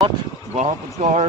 ব্ৰহ্মপুত্ৰৰ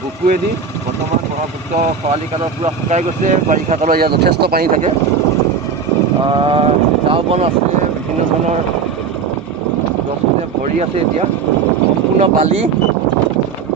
বুকুৱেদি বৰ্তমান ব্ৰহ্মপুত্ৰ খৰালি কালত পূৰা শুকাই গৈছে। বাৰিষা কালত ইয়াত যথেষ্ট পানী থাকে। ঝাও বন আছে, বিভিন্ন ধৰণৰ গছতে ভৰি আছে। এতিয়া সম্পূৰ্ণ বালি,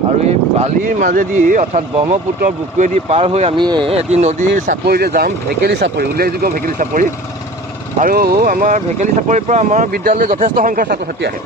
আৰু এই বালিৰ মাজেদি অৰ্থাৎ ব্ৰহ্মপুত্ৰৰ বুকুৱেদি পাৰ হৈ আমি এটি নদীৰ চাপৰিলৈ যাম, ভেকেলি চাপৰি, উল্লেখযোগ্য ভেকেলি চাপৰি। আৰু আমাৰ ভেকেলি চাপৰিৰ পৰা আমাৰ বিদ্যালয়লৈ যথেষ্ট সংখ্যাৰ ছাত্ৰ ছাত্ৰী আহে।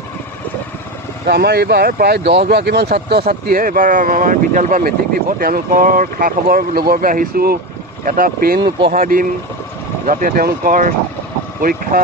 আমাৰ এইবাৰ প্ৰায় 10গৰাকীমান ছাত্ৰ ছাত্ৰীয়ে এইবাৰ আমাৰ বিদ্যালয়ৰ পৰা মেট্ৰিক দিব। তেওঁলোকৰ খা খবৰ ল'বৰ বাবে আহিছোঁ। এটা পেন উপহাৰ দিম, যাতে তেওঁলোকৰ পৰীক্ষা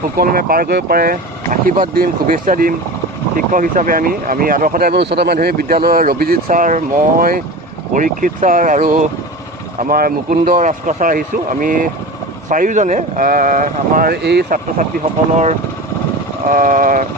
সুকলমে পাৰ কৰিব পাৰে। আশীৰ্বাদ দিম, শুভেচ্ছা দিম। শিক্ষক হিচাপে আমি আদৰ্শতাইবোৰ উচ্চতৰ মাধ্যমিক বিদ্যালয়ৰ ৰবিজিৎ ছাৰ, মই, পৰীক্ষিত ছাৰ আৰু আমাৰ মুকুন্দ ৰাজখোৱা ছাৰ আহিছোঁ। আমি চাৰিওজনে আমাৰ এই ছাত্ৰ ছাত্ৰীসকলৰ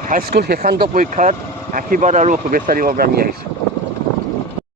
হাইস্কুল শেষান্ত পৰীক্ষাত আশীৰ্বাদ আৰু শুভেচ্ছা দিবৰ বাবে আমি আহিছোঁ।